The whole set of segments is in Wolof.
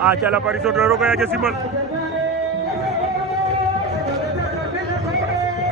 aca l'apparition de Rokhaya Simal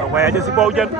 Rokhaya si Baw Diene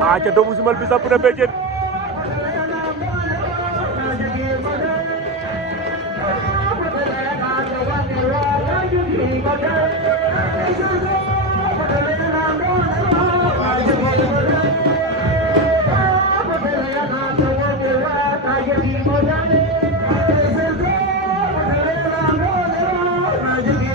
aca doomu Simal bi samp na béjjén